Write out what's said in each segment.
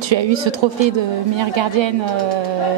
Tu as eu ce trophée de meilleure gardienne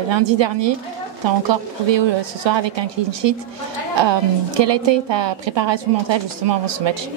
lundi dernier. Tu as encore prouvé ce soir avec un clean sheet. Quelle a été ta préparation mentale justement avant ce match?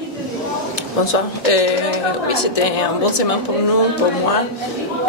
Bonsoir. Oui, c'était un bon semaine pour nous, pour moi.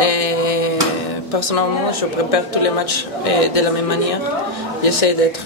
Et personnellement, je prépare tous les matchs de la même manière. J'essaie d'être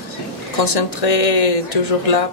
concentré, toujours là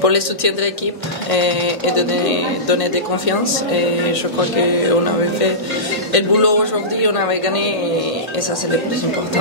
pour les soutiens de l'équipe et donner des confiances. Et je crois qu'on avait fait le boulot aujourd'hui, on avait gagné et ça c'est le plus important.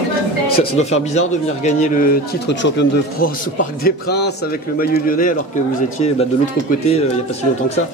Ça doit faire bizarre de venir gagner le titre de championne de France au Parc des Princes avec le maillot lyonnais alors que vous étiez de l'autre côté il n'y a pas si longtemps que ça.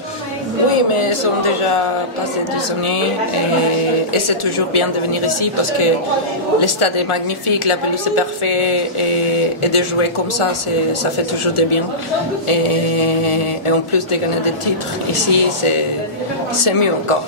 Oui, mais ils sont déjà passés 2 années et c'est toujours bien de venir ici parce que le stade est magnifique, la pelouse est parfaite et de jouer comme ça, ça fait toujours du bien. Et en plus de gagner des titres ici, c'est mieux encore.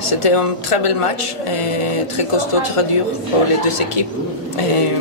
C'était un très bel match, et très costaud, très dur pour les deux équipes. Et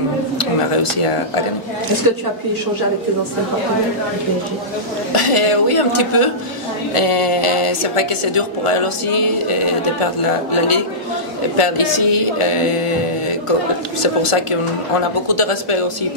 on a réussi à gagner. Est-ce que tu as pu échanger avec tes anciens partenaires? Oui, un petit peu. C'est vrai que c'est dur pour elle aussi de perdre la Ligue, de perdre ici. C'est pour ça qu'on a beaucoup de respect aussi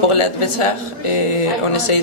pour l'adversaire. Et on essaye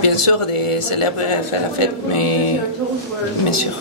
bien sûr de célébrer et faire la fête, mais bien sûr.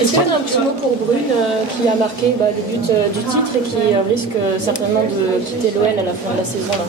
Est-ce qu'il y a un petit mot pour Brune qui a marqué le but du titre et qui risque certainement de quitter l'OL à la fin de la saison là?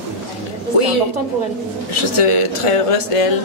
C'est important pour elle. Je suis très heureuse d'elle.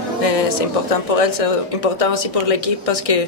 C'est important pour elle, c'est important aussi pour l'équipe parce que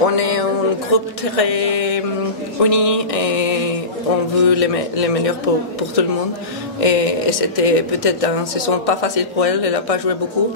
on est un groupe très uni et on veut le meilleur pour tout le monde. Et c'était peut-être une saison pas facile pour elle, elle n'a pas joué beaucoup,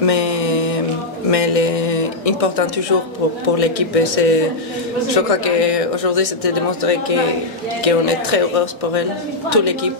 mais elle est importante toujours pour l'équipe. Je crois qu'aujourd'hui c'était démontré qu'on est très heureuse pour elle, toute l'équipe.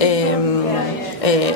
Et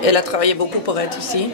elle a travaillé beaucoup pour être ici.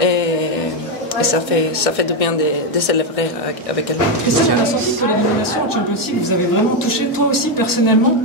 Et ça fait du bien de célébrer avec elle. Christine, on a senti que l'élimination en Champions League, vous avez vraiment touché, toi aussi personnellement.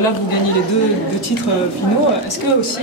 Là, vous gagnez les deux titres finaux. Est-ce que aussi,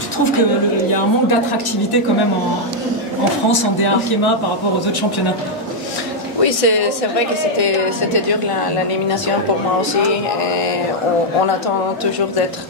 tu trouves qu'il y a un manque d'attractivité quand même en France, en D1 Arkema, par rapport aux autres championnats? Oui, c'est vrai que c'était dur l'élimination pour moi aussi. Et on attend toujours d'être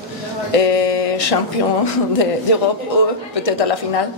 champion d'Europe, peut-être à la finale.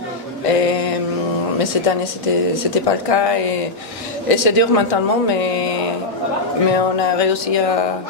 Mais cette année, c'était pas le cas. Et c'est dur mentalement, mais on a réussi à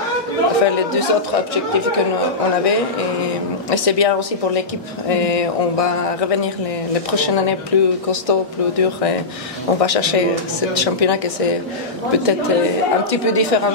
faire les 2 autres objectifs qu'on avait. Et c'est bien aussi pour l'équipe. Et on va revenir les prochaines années plus costaud, plus dur. Et on va chercher ce championnat que c'est peut-être un petit peu différent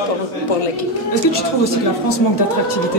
pour l'équipe. Est-ce que tu trouves aussi que la France manque d'attractivité?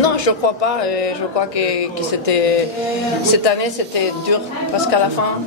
Non, je ne crois pas. Je crois que cette année, c'était dur parce qu'à la fin,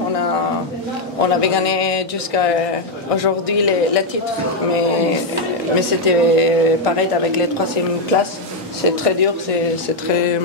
on avait gagné jusqu'à aujourd'hui les titres. Mais c'était pareil avec les 3e places. C'est très dur, c'est très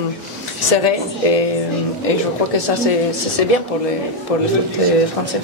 serré. Et je crois que ça, c'est bien pour le foot français.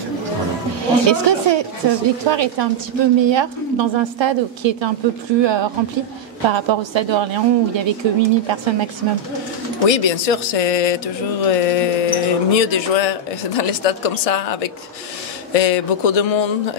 Est-ce que cette victoire était un petit peu meilleure dans un stade qui était un peu plus rempli par rapport au stade d'Orléans où il n'y avait que 8000 personnes maximum? Oui, bien sûr, c'est toujours mieux de jouer dans les stades comme ça, avec beaucoup de monde,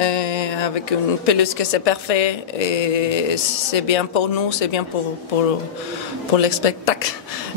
avec une pelouse que c'est parfait. Et c'est bien pour nous, c'est bien pour le spectacle.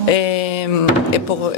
Et pour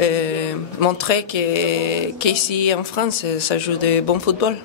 montrer qu'ici en France, ça joue de bon football.